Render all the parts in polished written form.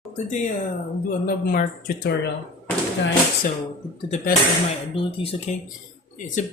Today, I'll do a nub mark tutorial guide. So, to the best of my abilities, okay?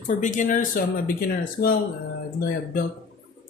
For beginners, so I'm a beginner as well. Even though I have built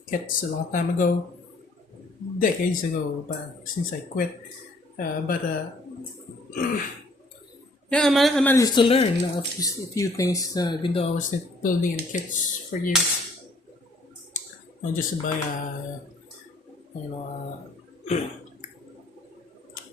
kits a long time ago, decades ago, but since I quit. But yeah, I managed to learn a few things, even though I was building in kits for years. Not just by, you know,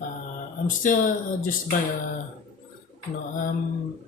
I'm still just by, you know,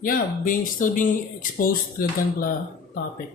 yeah, being exposed to the Gunpla topic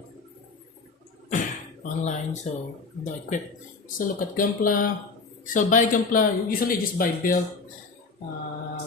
online. So I quit. So look at Gunpla. So buy Gunpla. Usually just buy build,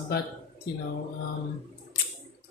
but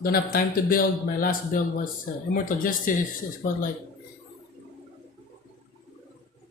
don't have time to build. My last build was Immortal Justice. It's about like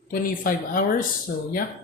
25 hours. So yeah.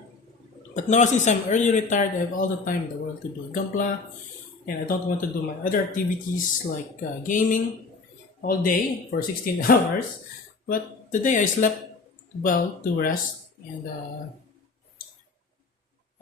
But now since I'm early retired, I have all the time in the world to do Gunpla, and I don't want to do my other activities like gaming all day for 16 hours. But today I slept well to rest and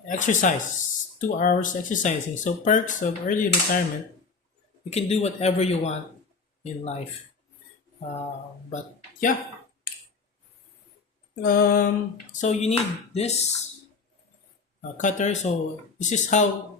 exercise. 2 hours exercising. So perks of early retirement, you can do whatever you want in life. But yeah, so you need this cutter. So this is how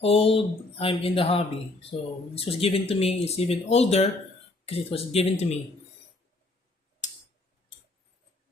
old I'm in the hobby. So this was given to me. It's even older because it was given to me.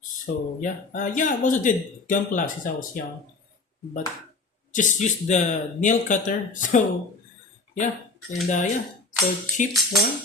So yeah, yeah, I also did gunpla since I was young, but just used the nail cutter. So yeah, and yeah, so cheap one.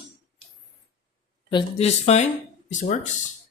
But this is fine. This works,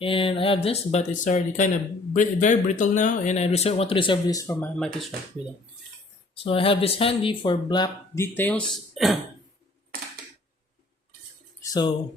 and I have this, but it's already kind of very brittle now, and want to reserve this for my mic strike with it. So I have this handy for black details. So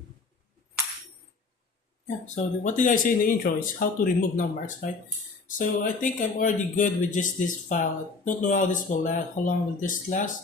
yeah, so what did I say in the intro? It's how to remove nub marks, right? So I think I'm already good with just this file. I don't know how this will last, how long will this last,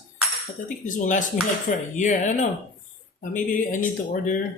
but I think this will last me like for a year. I don't know. Maybe I need to order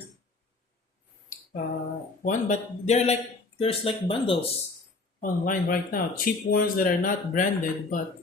one, but there's like bundles online right now, cheap ones that are not branded, but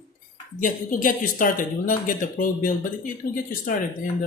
it will get you started. You will not get the pro build, but it will get you started, and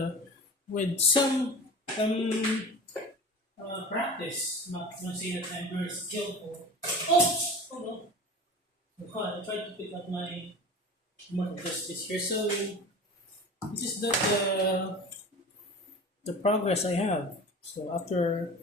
with some practice. Not saying that I'm very skillful. Oh no! I tried to pick up my justice here. So this is the progress I have. So after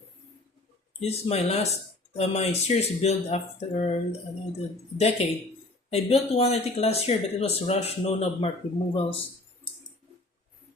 this is my last my serious build after the decade. I built one I think last year, but it was rushed, no nub mark removals,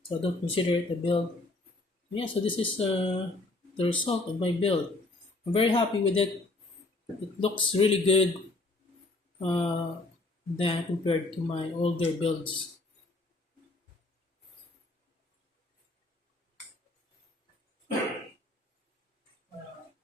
so I don't consider it a build. Yeah, so this is the result of my build. I'm very happy with it. It looks really good than compared to my older builds. I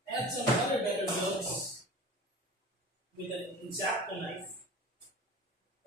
had some other better builds with an Exacto knife.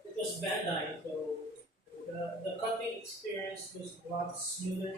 It was Bandai, so the cutting experience was a lot smoother.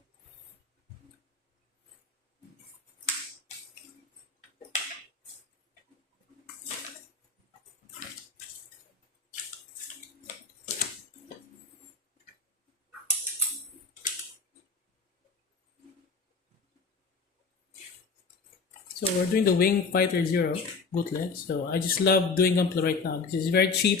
So we're doing the Wing Fighter Zero bootleg. So I just love doing Gunpla right now because it's very cheap.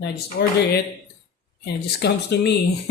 And I just order it and it just comes to me.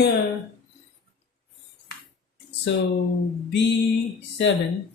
So B7.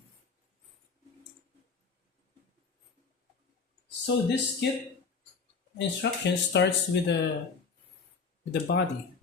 So this kit instruction starts with the body.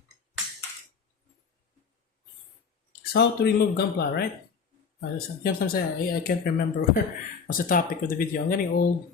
So how to remove gunpla, right? Sometimes I can't remember what's the topic of the video. I'm getting old.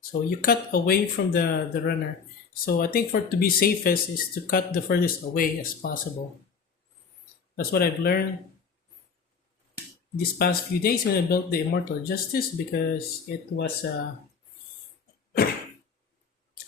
So you cut away from the runner. So I think for to be safest is to cut the furthest away as possible. That's what I've learned these past few days when I built the Immortal Justice because it was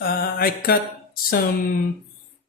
I cut some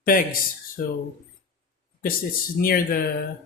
pegs, so because it's near the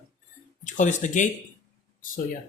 what you call this the gate. So yeah,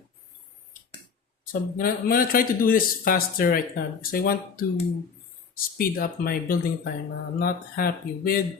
so I'm gonna try to do this faster right now because I want to speed up my building time. I'm not happy with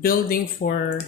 building for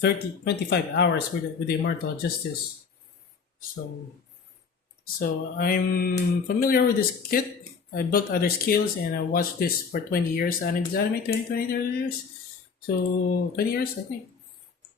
25 hours with the Immortal Justice. So I'm familiar with this kit. I built other skills and I watched this for 20 years. And it's anime 20 years. So 20 years, I think.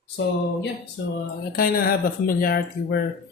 So yeah, so I kind of have a familiarity where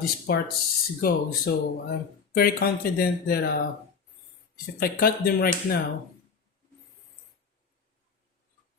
these parts go. So I'm very confident that if I cut them right now,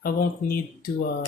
I won't need to.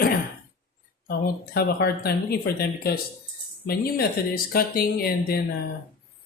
I won't have a hard time looking for them because my new method is cutting and then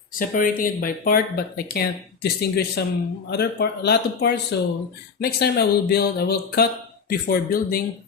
separating it by part, but I can't distinguish some other part, a lot of parts. So next time I will cut before building,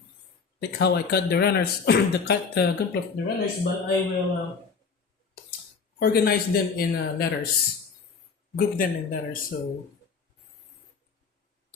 like how I cut the runners, the couple of the runners, but I will organize them in letters, group them in letters. So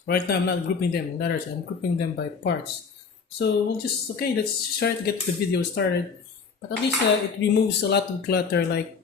right now I'm not grouping them in letters, I'm grouping them by parts. So we'll just okay. Let's just try to get the video started. But at least it removes a lot of clutter, like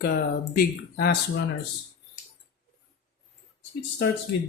big ass runners. So it starts with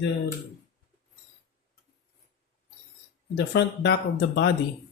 the front back of the body.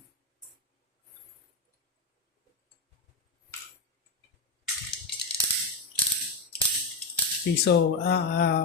Okay, so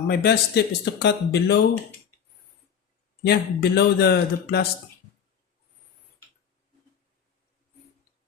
my best tip is to cut below, yeah, below the plastic,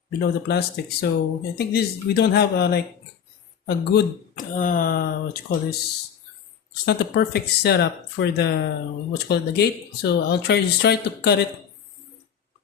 below the plastic. So I think this we don't have like a good what you call this. It's not the perfect setup for the what you call it the gate. So I'll try to cut it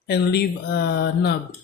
and leave a nub.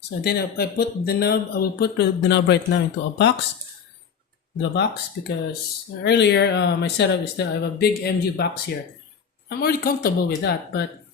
So then I put the nub. I will put the nub right now into a box. The box because earlier my setup is that I have a big MG box here. I'm already comfortable with that, but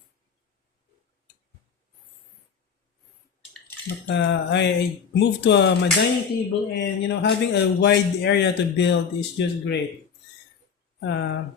I moved to my dining table, and having a wide area to build is just great. Uh,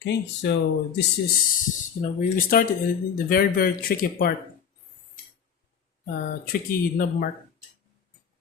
okay, so this is we started in the very tricky part, tricky nub mark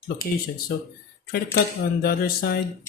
location. So try to cut on the other side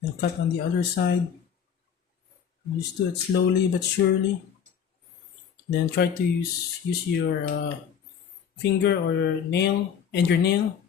and cut on the other side. Just do it slowly but surely. Then try to use your finger or your nail and your nail.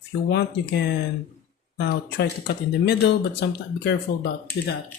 If you want, you can now try to cut in the middle, but sometimes be careful about with that,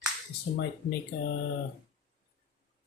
because you might make a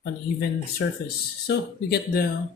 uneven surface. So we get the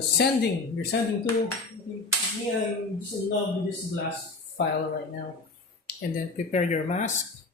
sanding. Your sanding tool. Me, I'm just in love with this glass file right now. And then prepare your mask.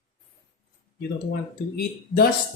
You don't want to eat dust,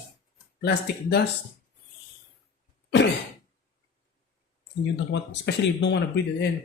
plastic dust. You don't want, especially if you don't want to breathe it in.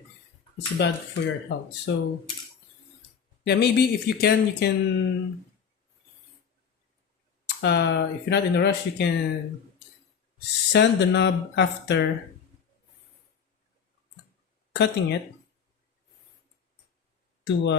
It's bad for your health. So yeah, maybe if you can. If you're not in a rush, you can sand the knob after cutting it to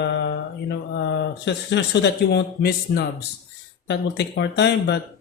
so that you won't miss knobs. That will take more time, but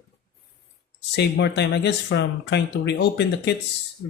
save more time, I guess, from trying to reopen the kits,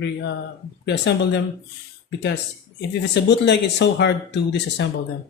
reassemble them, because if it's a bootleg, it's so hard to disassemble them.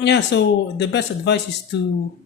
Yeah, so the best advice is to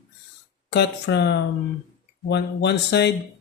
cut from one side,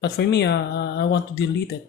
but for me, I want to delete it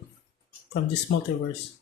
from this multiverse.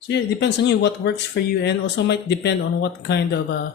So yeah, it depends on you what works for you, and also might depend on what kind of uh,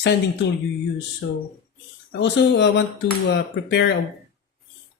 sanding tool you use. So I also want to prepare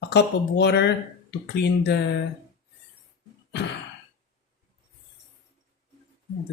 a cup of water to clean the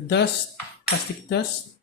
dust, plastic dust.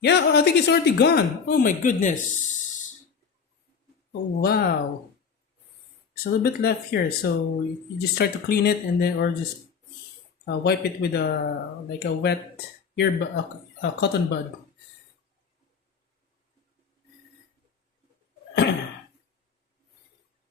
Yeah, I think it's already gone. Oh my goodness. Oh, wow. There's a little bit left here, so you just try to clean it and then, or just wipe it with a like a wet a cotton bud.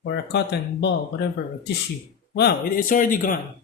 Or a cotton ball, whatever, a tissue. Wow, it's already gone.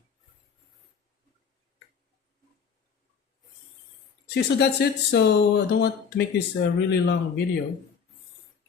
See, so that's it. So I don't want to make this a really long video.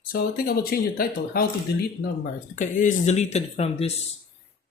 So I think I will change the title, How to Delete Nub Marks, because it is deleted from this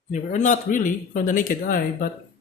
universe. Or not really, from the naked eye, but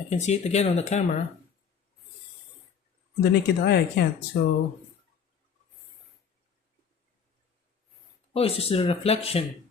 I can see it again on the camera. On the naked eye, I can't. So, oh, it's just a reflection.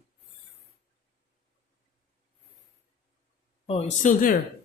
Oh, it's still there.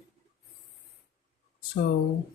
So,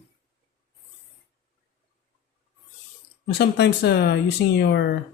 sometimes using your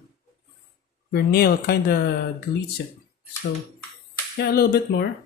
nail kind of deletes it. So, yeah, a little bit more.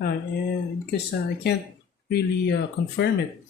Because I can't really confirm it.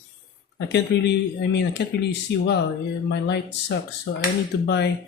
I can't really see well. My light sucks, so I need to buy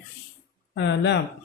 a lamp.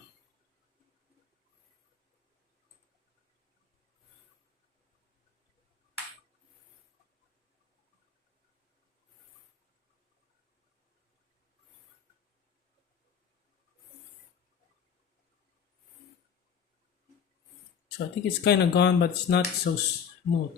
So I think it's kind of gone, but it's not so smooth.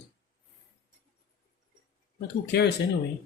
But who cares anyway?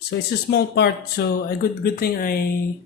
So it's a small part. So a good thing I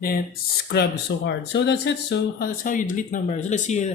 didn't scrub so hard. So that's it. So that's how you delete numbers. Let's see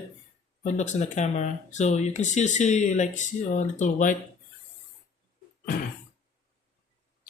what looks on the camera. So you can still see a little white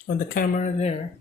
on the camera there.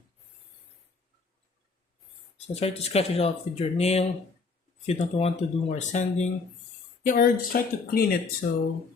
So try to scratch it off with your nail if you don't want to do more sanding. Yeah, or just try to clean it. So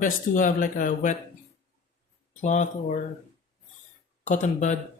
best to have like a wet cloth or cotton bud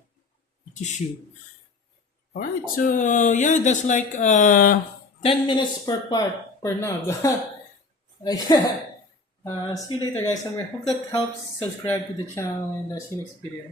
tissue. All right, so yeah, that's like 10 minutes per part per nub. Yeah. See you later, guys. I hope that helps. Subscribe to the channel and see you next video.